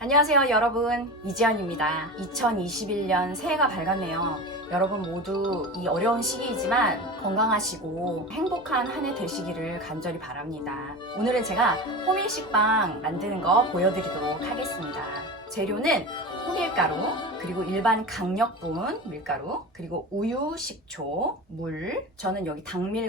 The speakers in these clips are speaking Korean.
안녕하세요 여러분, 이지연입니다. 2021년 새해가 밝았네요. 여러분 모두 이 어려운 시기이지만 건강하시고 행복한 한 해 되시기를 간절히 바랍니다. 오늘은 제가 호밀식빵 만드는 거 보여드리도록 하겠습니다. 재료는 호밀가루, 그리고 일반 강력분 밀가루, 그리고 우유, 식초, 물, 저는 여기 당밀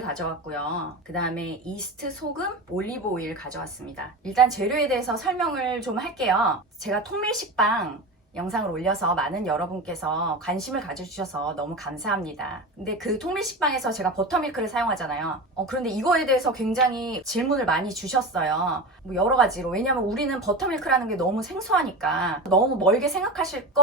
가져왔고요. 그 다음에 이스트, 소금, 올리브 오일 가져왔습니다. 일단 재료에 대해서 설명을 좀 할게요. 제가 통밀식빵 영상을 올려서 많은 여러분께서 관심을 가져주셔서 너무 감사합니다. 근데 그 통밀식빵에서 제가 버터밀크를 사용하잖아요. 그런데 이거에 대해서 굉장히 질문을 많이 주셨어요. 뭐 여러 가지로. 왜냐면 우리는 버터밀크라는 게 너무 생소하니까 너무 멀게 생각하실 거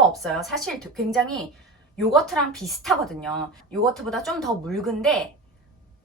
없어요. 사실 굉장히 요거트랑 비슷하거든요. 요거트보다 좀 더 묽은데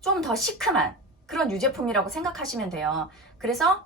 좀 더 시큼한 그런 유제품이라고 생각하시면 돼요. 그래서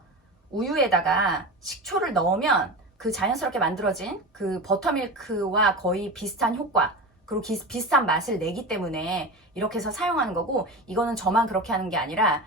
우유에다가 식초를 넣으면 그 자연스럽게 만들어진 그 버터밀크와 거의 비슷한 효과, 그리고 비슷한 맛을 내기 때문에 이렇게 해서 사용하는 거고, 이거는 저만 그렇게 하는 게 아니라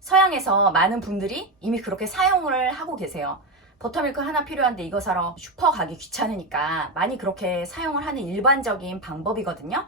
서양에서 많은 분들이 이미 그렇게 사용을 하고 계세요. 버터밀크 하나 필요한데 이거 사러 슈퍼 가기 귀찮으니까 많이 그렇게 사용을 하는 일반적인 방법이거든요.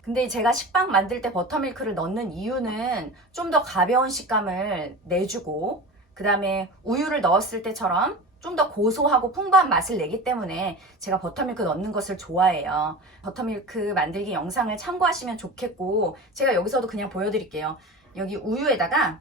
근데 제가 식빵 만들 때 버터밀크를 넣는 이유는 좀 더 가벼운 식감을 내주고, 그 다음에 우유를 넣었을 때처럼 좀 더 고소하고 풍부한 맛을 내기 때문에 제가 버터밀크 넣는 것을 좋아해요. 버터밀크 만들기 영상을 참고하시면 좋겠고, 제가 여기서도 그냥 보여드릴게요. 여기 우유에다가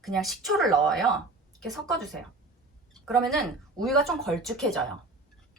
그냥 식초를 넣어요. 이렇게 섞어주세요. 그러면은 우유가 좀 걸쭉해져요.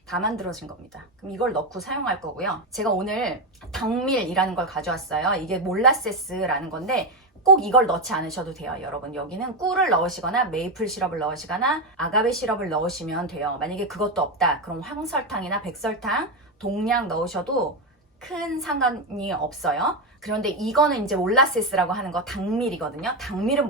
다 만들어진 겁니다. 그럼 이걸 넣고 사용할 거고요. 제가 오늘 당밀이라는 걸 가져왔어요. 이게 몰라세스라는 건데 꼭 이걸 넣지 않으셔도 돼요. 여러분, 여기는 꿀을 넣으시거나 메이플 시럽을 넣으시거나 아가베 시럽을 넣으시면 돼요. 만약에 그것도 없다, 그럼 황설탕이나 백설탕, 동량 넣으셔도 큰 상관이 없어요. 그런데 이거는 이제 몰라세스라고 하는 거 당밀이거든요. 당밀은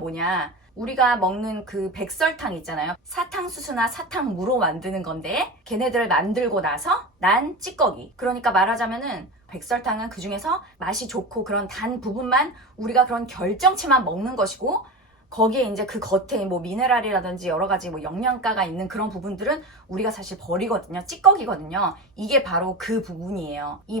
뭐냐, 우리가 먹는 그 백설탕 있잖아요. 사탕수수나 사탕무로 만드는 건데 걔네들을 만들고 나서 난 찌꺼기. 그러니까 말하자면은 백설탕은 그 중에서 맛이 좋고 그런 단 부분만, 우리가 그런 결정체만 먹는 것이고, 거기에 이제 그 겉에 뭐 미네랄이라든지 여러 가지 뭐 영양가가 있는 그런 부분들은 우리가 사실 버리거든요. 찌꺼기거든요. 이게 바로 그 부분이에요. 이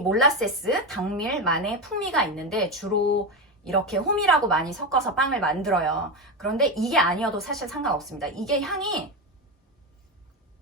몰라세스, 당밀만의 풍미가 있는데 주로 이렇게 호밀하고 많이 섞어서 빵을 만들어요. 그런데 이게 아니어도 사실 상관없습니다. 이게 향이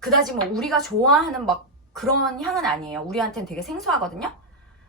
그다지 뭐 우리가 좋아하는 막 그런 향은 아니에요. 우리한테는 되게 생소하거든요.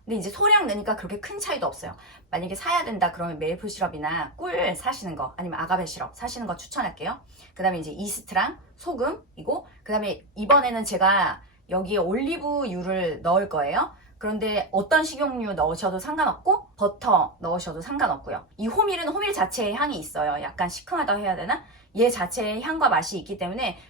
근데 이제 소량 넣으니까 그렇게 큰 차이도 없어요. 만약에 사야 된다 그러면 메이플 시럽이나 꿀 사시는 거, 아니면 아가베 시럽 사시는 거 추천할게요. 그 다음에 이제 이스트랑 소금이고, 그 다음에 이번에는 제가 여기에 올리브유를 넣을 거예요. 그런데 어떤 식용유 넣으셔도 상관없고 버터 넣으셔도 상관없고요. 이 호밀은 호밀 자체의 향이 있어요. 약간 시큼하다고 해야 되나? 얘 자체의 향과 맛이 있기 때문에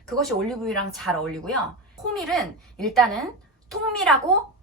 그것이 올리브유랑 잘 어울리고요. 호밀은 일단은 통밀하고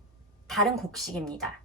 다른 곡식입니다.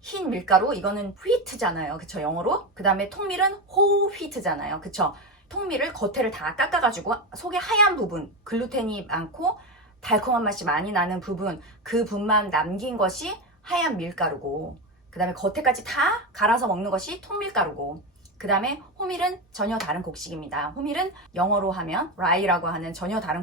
흰 밀가루, 이거는 휘트잖아요. 그쵸, 영어로. 그 다음에 통밀은 호우 휘트잖아요. 그쵸. 통밀을 겉에를 다 깎아가지고 속에 하얀 부분, 글루텐이 많고 달콤한 맛이 많이 나는 부분, 그 분만 남긴 것이 하얀 밀가루고, 그 다음에 겉에까지 다 갈아서 먹는 것이 통밀가루고, 그 다음에 호밀은 전혀 다른 곡식입니다. 호밀은 영어로 하면 라이라고 하는 전혀 다른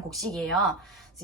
곡식이에요.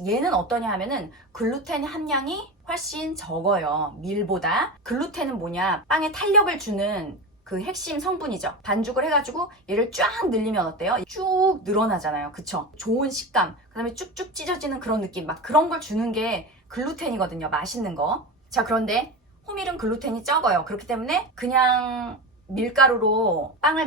얘는 어떠냐 하면은 글루텐 함량이 훨씬 적어요. 밀보다. 글루텐은 뭐냐, 빵에 탄력을 주는 그 핵심 성분이죠. 반죽을 해가지고 얘를 쫙 늘리면 어때요? 쭉 늘어나잖아요. 그쵸? 좋은 식감, 그 다음에 쭉쭉 찢어지는 그런 느낌, 막 그런 걸 주는 게 글루텐이거든요. 맛있는 거. 자, 그런데 호밀은 글루텐이 적어요. 그렇기 때문에 그냥 밀가루로 빵을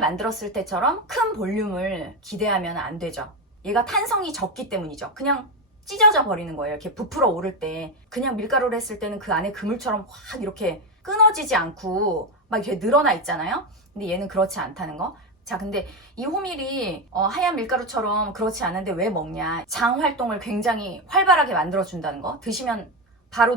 만들었을 때처럼 큰 볼륨을 기대하면 안 되죠. 얘가 탄성이 적기 때문이죠. 그냥 찢어져 버리는 거예요. 이렇게 부풀어 오를 때. 그냥 밀가루를 했을 때는 그 안에 그물처럼 확 이렇게 끊어지지 않고 막 이렇게 늘어나 있잖아요. 근데 얘는 그렇지 않다는 거. 자, 근데 이 호밀이 하얀 밀가루처럼 그렇지 않은데 왜 먹냐, 장 활동을 굉장히 활발하게 만들어 준다는 거. 드시면 바로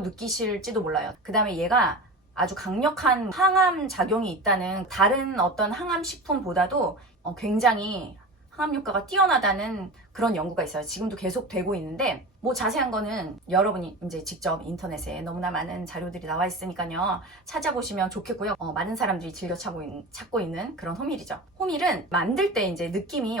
느끼실지도 몰라요. 그 다음에 얘가 아주 강력한 항암 작용이 있다는, 다른 어떤 항암 식품보다도 굉장히 항암 효과가 뛰어나다는 그런 연구가 있어요. 지금도 계속 되고 있는데, 뭐 자세한 거는 여러분이 이제 직접 인터넷에 너무나 많은 자료들이 나와 있으니까요. 찾아보시면 좋겠고요. 많은 사람들이 즐겨 찾고 있는 그런 호밀이죠. 호밀은 만들 때 이제 느낌이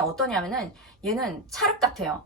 어떠냐면은 얘는 찰흙 같아요.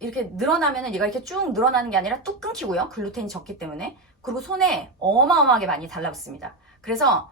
이렇게 늘어나면은 얘가 이렇게 쭉 늘어나는 게 아니라 뚝 끊기고요. 글루텐이 적기 때문에. 그리고 손에 어마어마하게 많이 달라붙습니다. 그래서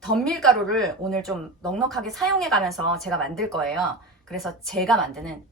덤밀가루를 오늘 좀 넉넉하게 사용해 가면서 제가 만들 거예요. 그래서 제가 만드는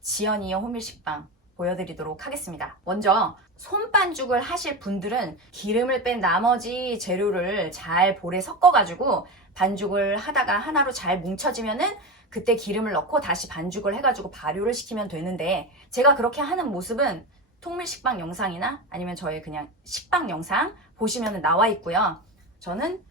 지연이의 호밀식빵 보여드리도록 하겠습니다. 먼저 손반죽을 하실 분들은 기름을 뺀 나머지 재료를 잘 볼에 섞어가지고 반죽을 하다가 하나로 잘 뭉쳐지면은 그때 기름을 넣고 다시 반죽을 해가지고 발효를 시키면 되는데, 제가 그렇게 하는 모습은 통밀식빵 영상이나 아니면 저의 그냥 식빵 영상 보시면 나와 있고요. 저는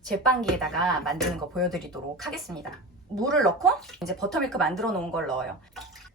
제빵기에다가 만드는 거 보여드리도록 하겠습니다. 물을 넣고 이제 버터밀크 만들어 놓은 걸 넣어요.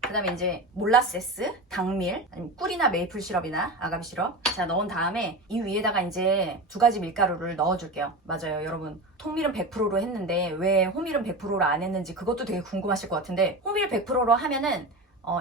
그 다음에 이제 몰라세스, 당밀, 아니면 꿀이나 메이플 시럽이나 아가미 시럽 자 넣은 다음에 이 위에다가 이제 2가지 밀가루를 넣어줄게요. 맞아요, 여러분. 통밀은 100%로 했는데 왜 호밀은 100%로 안 했는지 그것도 되게 궁금하실 것 같은데, 호밀 100%로 하면은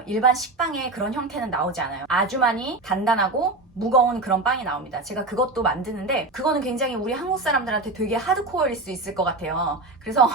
일반 식빵의 그런 형태는 나오지 않아요. 아주 많이 단단하고 무거운 그런 빵이 나옵니다. 제가 그것도 만드는데 그거는 굉장히 우리 한국 사람들한테 되게 하드코어일 수 있을 것 같아요. 그래서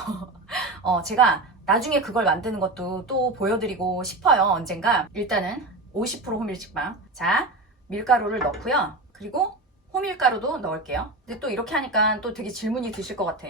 제가 나중에 그걸 만드는 것도 또 보여드리고 싶어요, 언젠가. 일단은 50% 호밀식빵. 자, 밀가루를 넣고요. 그리고 호밀가루도 넣을게요. 근데 또 이렇게 하니까 또 되게 질문이 드실 것 같아.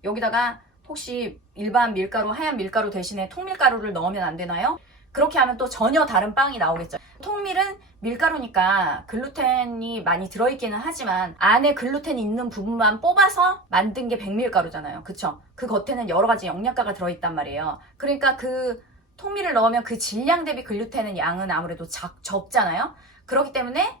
여기다가 혹시 일반 밀가루, 하얀 밀가루 대신에 통밀가루를 넣으면 안 되나요? 그렇게 하면 또 전혀 다른 빵이 나오겠죠. 통밀은 밀가루니까 글루텐이 많이 들어있기는 하지만 안에 글루텐이 있는 부분만 뽑아서 만든 게 백밀가루잖아요. 그쵸? 그 겉에는 여러 가지 영양가가 들어있단 말이에요. 그러니까 그 통밀을 넣으면 그 질량 대비 글루텐의 양은 아무래도 적잖아요. 그렇기 때문에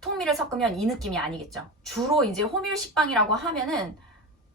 통밀을 섞으면 이 느낌이 아니겠죠. 주로 이제 호밀 식빵이라고 하면은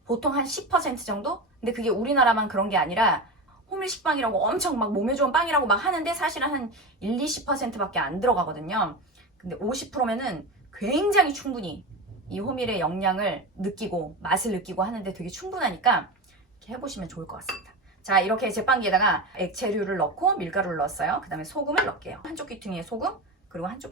보통 한 10% 정도? 근데 그게 우리나라만 그런 게 아니라 호밀 식빵이라고 엄청 막 몸에 좋은 빵이라고 막 하는데 사실은 한 20%밖에 안 들어가거든요. 근데 50%면은 굉장히 충분히 이 호밀의 영양을 느끼고 맛을 느끼고 하는데 되게 충분하니까 이렇게 해보시면 좋을 것 같습니다. 자, 이렇게 제빵기에다가 액체류를 넣고 밀가루를 넣었어요. 그 다음에 소금을 넣을게요. 한쪽 귀퉁이에 소금, 그리고 한쪽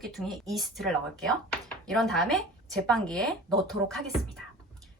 귀퉁이에 이스트를 넣을게요. 이런 다음에 제빵기에 넣도록 하겠습니다.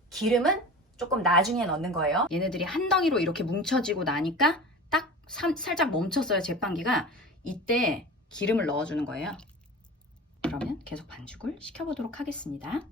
기름은 조금 나중에 넣는 거예요. 얘네들이 한 덩이로 이렇게 뭉쳐지고 나니까 딱 살짝 멈췄어요, 제빵기가. 이때 기름을 넣어주는 거예요. 그러면 계속 반죽을 시켜보도록 하겠습니다.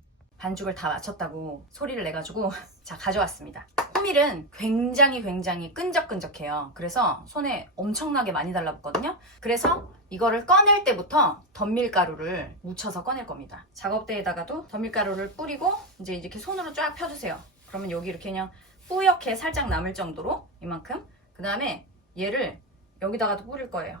반죽을 다 마쳤다고 소리를 내가지고 자, 가져왔습니다. 호밀은 굉장히 끈적끈적해요. 그래서 손에 엄청나게 많이 달라붙거든요. 그래서 이거를 꺼낼 때부터 덤밀가루를 묻혀서 꺼낼 겁니다. 작업대에다가도 덤밀가루를 뿌리고 이제 이렇게 손으로 쫙 펴주세요. 그러면 여기 이렇게 그냥 뿌옇게 살짝 남을 정도로 이만큼. 그 다음에 얘를 여기다가도 뿌릴 거예요.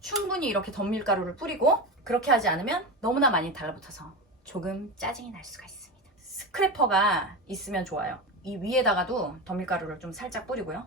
충분히 이렇게 덤밀가루를 뿌리고, 그렇게 하지 않으면 너무나 많이 달라붙어서 조금 짜증이 날 수가 있습니다. 스크래퍼가 있으면 좋아요. 이 위에다가도 덤밀가루를 좀 살짝 뿌리고요.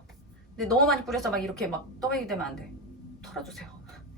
근데 너무 많이 뿌려서 막 이렇게 막 떠배기 되면 안 돼. 털어주세요.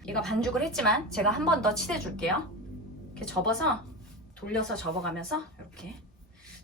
얘가 반죽을 했지만 제가 한 번 더 칠해줄게요. 이렇게 접어서 돌려서 접어가면서 이렇게.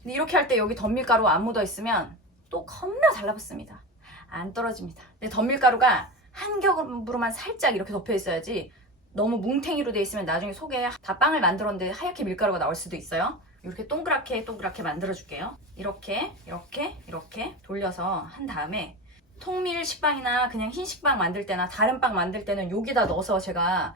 근데 이렇게 할 때 여기 덤밀가루 안 묻어 있으면 또 겁나 달라붙습니다. 안 떨어집니다. 근데 덤밀가루가 한 겹으로만 살짝 이렇게 덮여 있어야지, 너무 뭉탱이로 돼 있으면 나중에 속에 다 빵을 만들었는데 하얗게 밀가루가 나올 수도 있어요. 이렇게 동그랗게 만들어 줄게요. 이렇게 돌려서 한 다음에 통밀 식빵이나 그냥 흰 식빵 만들 때나 다른 빵 만들 때는 여기다 넣어서 제가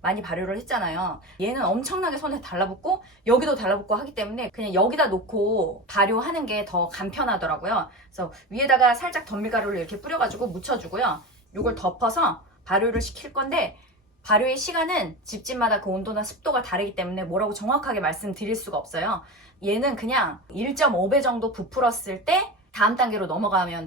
많이 발효를 했잖아요. 얘는 엄청나게 손에 달라붙고 여기도 달라붙고 하기 때문에 그냥 여기다 놓고 발효하는 게 더 간편하더라고요. 그래서 위에다가 살짝 덤밀가루를 이렇게 뿌려가지고 묻혀주고요. 이걸 덮어서 발효를 시킬 건데, 발효의 시간은 집집마다 그 온도나 습도가 다르기 때문에 뭐라고 정확하게 말씀드릴 수가 없어요. 얘는 그냥 1.5배 정도 부풀었을 때 다음 단계로 넘어가면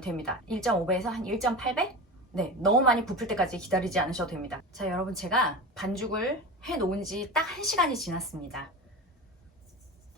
됩니다. 1.5배에서 한 1.8배? 네, 너무 많이 부풀 때까지 기다리지 않으셔도 됩니다. 자, 여러분, 제가 반죽을 해놓은 지 딱 1시간이 지났습니다.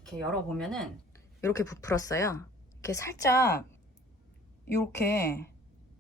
이렇게 열어보면은 이렇게 부풀었어요. 이렇게 살짝 이렇게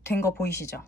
된 거 보이시죠?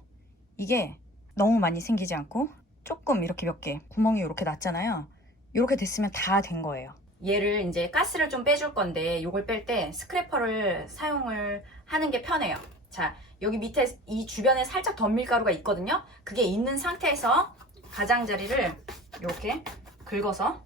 이게 너무 많이 생기지 않고 조금 이렇게 몇 개 구멍이 이렇게 났잖아요. 이렇게 됐으면 다 된 거예요. 얘를 이제 가스를 좀 빼줄 건데 이걸 뺄 때 스크래퍼를 사용을 하는 게 편해요. 자, 여기 밑에 이 주변에 살짝 덤밀가루가 있거든요. 그게 있는 상태에서 가장자리를 이렇게 긁어서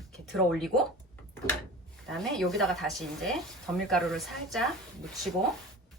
이렇게 들어 올리고, 그 다음에 여기다가 다시 이제 덤밀가루를 살짝 묻히고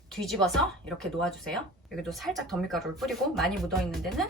뒤집어서 이렇게 놓아주세요. 여기도 살짝 덤밀가루를 뿌리고 많이 묻어있는 데는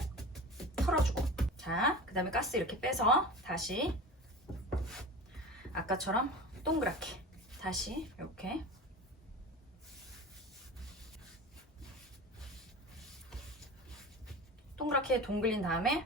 털어주고. 자, 그 다음에 가스 이렇게 빼서 다시 아까처럼 동그랗게 다시 이렇게 동그랗게 동글린 다음에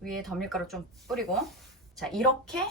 위에 더밀가루 좀 뿌리고, 자, 이렇게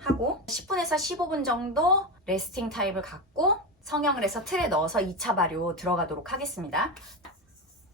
하고 10분에서 15분 정도 레스팅 타임을 갖고 성형을 해서 틀에 넣어서 2차 발효 들어가도록 하겠습니다.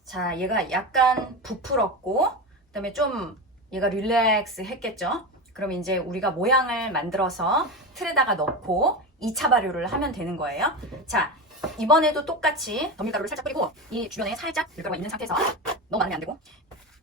자, 얘가 약간 부풀었고 그 다음에 좀 얘가 릴렉스 했겠죠. 그럼 이제 우리가 모양을 만들어서 틀에다가 넣고 2차 발효를 하면 되는 거예요. 자, 이번에도 똑같이 더밀가루를 살짝 뿌리고 이 주변에 살짝 밀가루가 있는 상태에서 너무 많으면 안 되고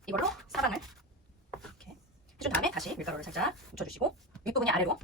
이걸로 사방을 이렇게 해준 다음에 다시 밀가루를 살짝 묻혀주시고 윗부분이 아래로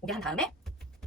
오게 한 다음에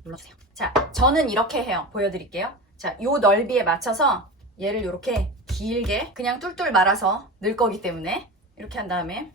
눌러주세요. 자, 저는 이렇게 해요. 보여드릴게요. 자, 요 넓이에 맞춰서 얘를 이렇게 길게 그냥 뚫뚫 말아서 넣을 거기 때문에 이렇게 한 다음에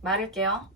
말을게요.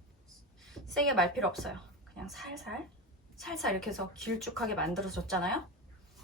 세게 말 필요 없어요. 그냥 살살 이렇게 해서 길쭉하게 만들어줬잖아요.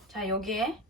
자, 여기에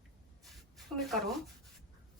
호밀가루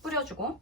뿌려주고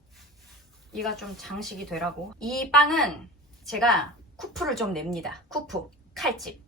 얘가 좀 장식이 되라고. 이 빵은 제가 쿠프를 좀 냅니다. 쿠프, 칼집.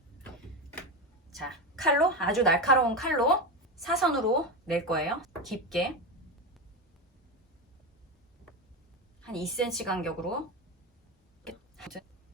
자, 칼로, 아주 날카로운 칼로 사선으로 낼 거예요. 깊게 한 2cm 간격으로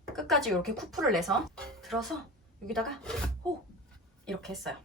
끝까지 이렇게 쿠프를 내서 들어서 여기다가 호 이렇게 했어요.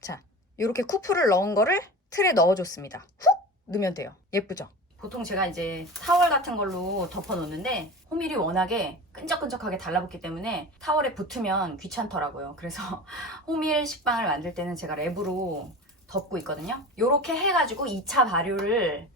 자, 이렇게 쿠프를 넣은 거를 틀에 넣어줬습니다. 훅 넣으면 돼요. 예쁘죠? 보통 제가 이제 타월 같은 걸로 덮어 놓는데 호밀이 워낙에 끈적끈적하게 달라붙기 때문에 타월에 붙으면 귀찮더라고요. 그래서 호밀 식빵을 만들 때는 제가 랩으로 덮고 있거든요. 이렇게 해가지고 2차 발효를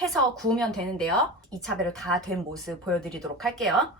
해서 구우면 되는데요. 2차 발효 다 된 모습 보여드리도록 할게요.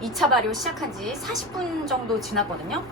2차 발효 시작한 지 40분 정도 지났거든요.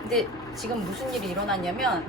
근데 지금 무슨 일이 일어났냐면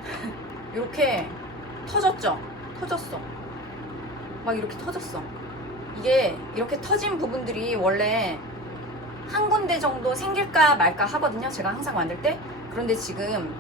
이렇게 터졌죠? 터졌어. 막 이렇게 터졌어. 이게 이렇게 터진 부분들이 원래 한 군데 정도 생길까 말까 하거든요. 제가 항상 만들 때. 그런데 지금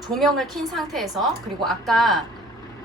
조명을 킨 상태에서, 그리고 아까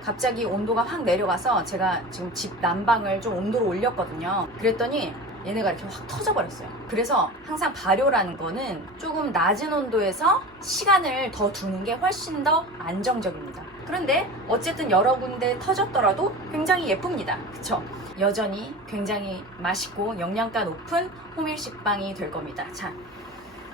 갑자기 온도가 확 내려가서 제가 지금 집 난방을 좀 온도를 올렸거든요. 그랬더니 얘네가 이렇게 확 터져버렸어요. 그래서 항상 발효라는 거는 조금 낮은 온도에서 시간을 더 두는 게 훨씬 더 안정적입니다. 그런데 어쨌든 여러 군데 터졌더라도 굉장히 예쁩니다. 그쵸? 여전히 굉장히 맛있고 영양가 높은 호밀 식빵이 될 겁니다. 자,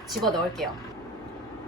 집어 넣을게요.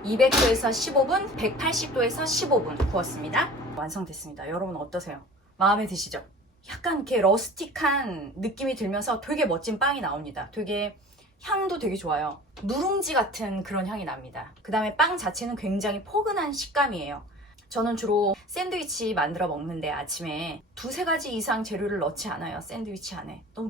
200도에서 15분, 180도에서 15분 구웠습니다. 완성됐습니다. 여러분 어떠세요? 마음에 드시죠? 약간 이렇게 러스틱한 느낌이 들면서 되게 멋진 빵이 나옵니다. 되게 향도 되게 좋아요. 누룽지 같은 그런 향이 납니다. 그 다음에 빵 자체는 굉장히 포근한 식감이에요. 저는 주로 샌드위치 만들어 먹는데 아침에 2-3가지 이상 재료를 넣지 않아요. 샌드위치 안에. 너무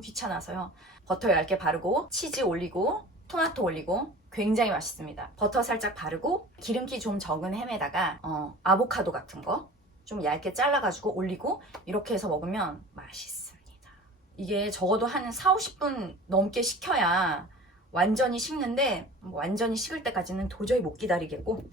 귀찮아서요. 버터 얇게 바르고 치즈 올리고 토마토 올리고 굉장히 맛있습니다. 버터 살짝 바르고 기름기 좀 적은 햄에다가 아보카도 같은 거 좀 얇게 잘라가지고 올리고 이렇게 해서 먹으면 맛있습니다. 이게 적어도 한 4-50분 넘게 식혀야 완전히 식는데 완전히 식을 때까지는 도저히 못 기다리겠고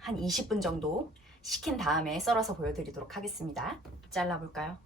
한 20분 정도 식힌 다음에 썰어서 보여드리도록 하겠습니다. 잘라볼까요?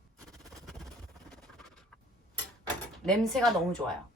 냄새가 너무 좋아요.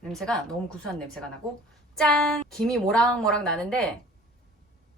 냄새가 너무 구수한 냄새가 나고 짠! 김이 모락모락 나는데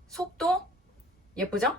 속도 예쁘죠?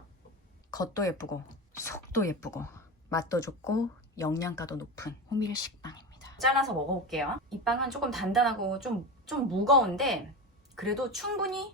겉도 예쁘고 속도 예쁘고 맛도 좋고 영양가도 높은 호밀 식빵입니다. 잘라서 먹어볼게요. 이 빵은 조금 단단하고 좀 무거운데 그래도 충분히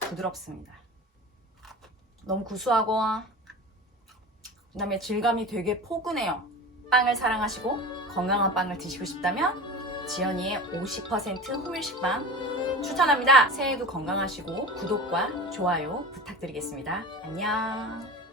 부드럽습니다. 너무 구수하고 그 다음에 질감이 되게 포근해요. 빵을 사랑하시고 건강한 빵을 드시고 싶다면 지연이의 50% 호밀 식빵 추천합니다. 새해에도 건강하시고 구독과 좋아요 부탁드리겠습니다. 안녕.